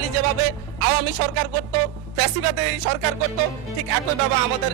আলী যেভাবে আওয়ামী সরকার করত, ফ্যাসিবাদী সরকার করত, ঠিক একইভাবে আমাদের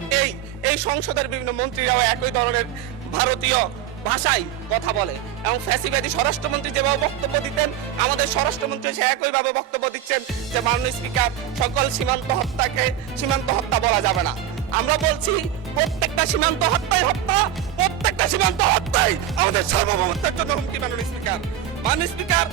এই সংসদের বিভিন্ন মন্ত্রীরাও একই ধরনের ভারতীয় ভাষায় কথা বলে। এবং ফ্যাসিবাদী স্বরাষ্ট্রমন্ত্রী যেভাবে বক্তব্য দিতেন, আমাদের স্বরাষ্ট্রমন্ত্রী সে একইভাবে বক্তব্য দিচ্ছেন যে মাননীয় স্পিকার, সকল সীমান্ত হত্যাকে সীমান্ত হত্যা বলা যাবে না। আমরা বলছি প্রত্যেকটা সীমান্ত হত্যাই হত্যা, প্রত্যেকটা সীমান্ত হত্যাই আমাদের সার্বভৌমত্বের জন্য হুমকি। মাননীয় স্পিকার,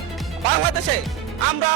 বাংলাদেশে আমরা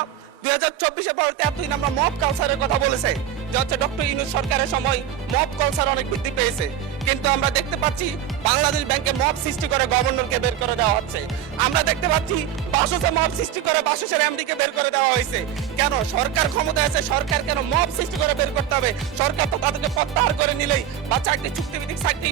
2024-এ পরবর্তী এতদিন আমরা মব কালচারের কথা বলেছে যে হচ্ছে ডক্টর ইউনূস সরকারের সময় মব কালচার অনেক বৃদ্ধি পেয়েছে, কিন্তু আমরা দেখতে পাচ্ছি বাংলাদেশ ব্যাংকে মব সৃষ্টি করে গভর্নরকে বের করে দেওয়া হচ্ছে। আমরা দেখতে পাচ্ছি বাসসে মব সৃষ্টি করে বাসসের এমডিকে বের করে দেওয়া হয়েছে। কেন? সরকার ক্ষমতা আছে, সরকার কেন মব সৃষ্টি করে বের করতে হবে? সরকার তো তাদেরকে প্রত্যাহার করে নিলেই বা চাকরি চুক্তিভিত্তিক চাকরি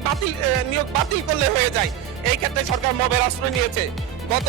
নিয়োগ বাতিল করলে হয়ে যায়। এই ক্ষেত্রে সরকার মবের আশ্রয় নিয়েছে। গত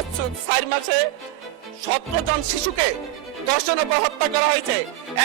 4 মাসে 17 জন শিশুকে ধর্ষণের পর হত্যা করা হয়েছে,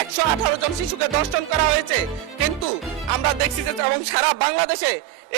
118 জন শিশুকে ধর্ষণ করা হয়েছে। কিন্তু আমরা দেখছি যে এবং সারা বাংলাদেশে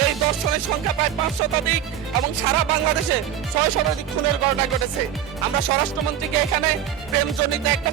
এই ধর্ষণের সংখ্যা প্রায় 5 শতাধিক এবং সারা বাংলাদেশে 6 শতাধিক খুনের ঘটনা ঘটেছে। আমরা স্বরাষ্ট্রমন্ত্রীকে এখানে প্রেমজনিত একটা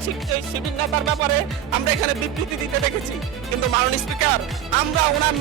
শিবির নেতার ব্যাপারে আমরা এখানে বিবৃতি দিতে দেখেছি, কিন্তু মাননীয় স্পিকার, আমরা ওনার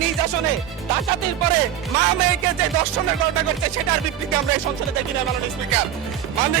নিজ আসনে ডাকাতির পরে মা মেয়েকে যে ধর্ষণের ঘটনা ঘটছে সেটার বিবৃতি আমরা এই সংসদে দেখি না। মাননীয়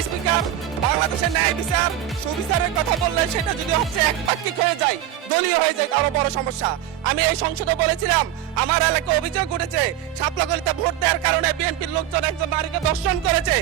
স্পিকার, বাংলাদেশের ন্যায় বিচার সুবিচারের কথা বললে সেটা যদি হচ্ছে একপাক্ষিক হয়ে যায়, দলীয় হয়ে যায়, আরো বড় সমস্যা। আমি এই সংসদে বলেছিলাম আমার এলাকায় অভিযোগ উঠেছে সাপলাগলিতে ভোট দেওয়ার কারণে বিএনপির লোকজন একজন নারীকে ধর্ষণ করেছে।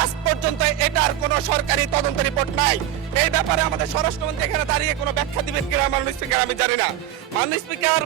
আজ পর্যন্ত এটার কোনো সরকারি তদন্ত রিপোর্ট নাই। এই ব্যাপারে আমাদের স্বরাষ্ট্রমন্ত্রী এখানে দাঁড়িয়ে কোনো ব্যাখ্যা দিবেন কিনা মাননীয় স্পিকার আমি জানি না। মাননীয় স্পিকার,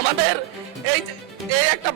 আমাদের এই একটা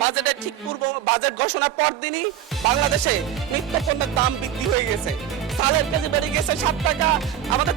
বাজেটে ঠিক পূর্ব বাজেট ঘোষণার পর দিনই বাংলাদেশে নিত্যপণ্যের দাম বৃদ্ধি হয়ে গেছে। চালের কেজি বেড়ে গেছে 7 টাকা, আমাদের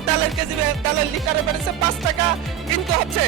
তেলের লিটারে বেড়েছে 5 টাকা। কিন্তু হচ্ছে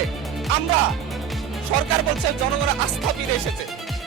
আমরা সরকার বলছে জনগণের আস্থা ফিরে এসেছে।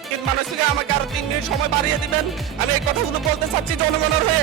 কিন্তু মানুষকে আমাকে আরো 3 মিনিট সময় বাড়িয়ে দিবেন, আমি এই কথাগুলো বলতে চাচ্ছি জনগণের হয়ে।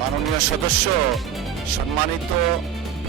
মাননীয় সদস্য, সম্মানিত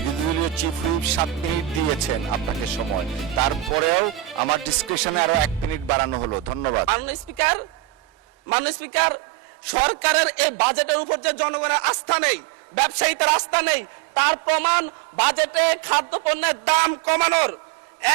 বিরোধী চিফ হুইপ 7 মিনিট দিয়েছেন আপনাকে সময়, তারপরেও আমার ডিসকাশনে আরো 1 মিনিট বাড়ানো হলো। ধন্যবাদ। মাননীয় স্পিকার, সরকারের এই বাজেটের উপর যে জনগণের আস্থা নেই, ব্যবসায়ীদের আস্থা নেই, তার প্রমাণ বাজেটে খাদ্যপণ্যের দাম কমানোর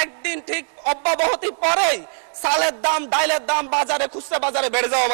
একদিন ঠিক অব্যাহতি পরেই চালের দাম, ডাইলের দাম খুচরা বাজারে বেড়ে যাওয়া।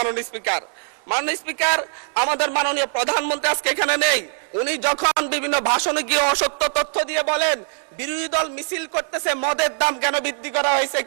মাননীয় স্পিকার, আমাদের মাননীয় প্রধানমন্ত্রী আজকে এখানে নেই। উনি যখন বিভিন্ন ভাষণে গিয়ে অসত্য তথ্য দিয়ে বলেন বিরোধী দল মিছিল করতেছে মদের দাম কেন বৃদ্ধি করা হয়েছে,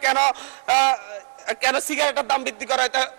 কেন সিগারেটের দাম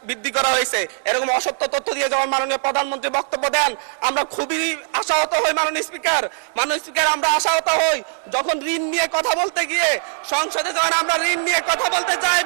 বৃদ্ধি করা হয়েছে, এরকম অসত্য তথ্য দিয়ে যখন মাননীয় প্রধানমন্ত্রী বক্তব্য দেন আমরা খুবই আশাহত হই। মাননীয় স্পিকার, আমরা আশাহত হই যখন ঋণ নিয়ে কথা বলতে গিয়ে সংসদে যখন আমরা ঋণ নিয়ে কথা বলতে চাই,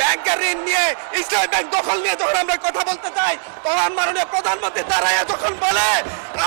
ব্যাংকের ঋণ নিয়ে, ইসলামী ব্যাংক দখল নিয়ে যখন আমরা কথা বলতে চাই, তখন মাননীয় প্রধানমন্ত্রী দাঁড়ায় যখন বলে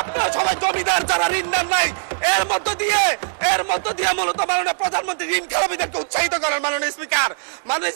আপনারা সবাই জমিদার যারা ঋণ নেন নাই, এর মধ্য দিয়ে মূলত মাননীয় প্রধানমন্ত্রী ঋণ খেলাপিদেরকে উৎসাহিত করেন। মাননীয়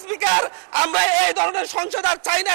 স্পিকার, আমরা এই ধরনের সংসদ আর চাই না।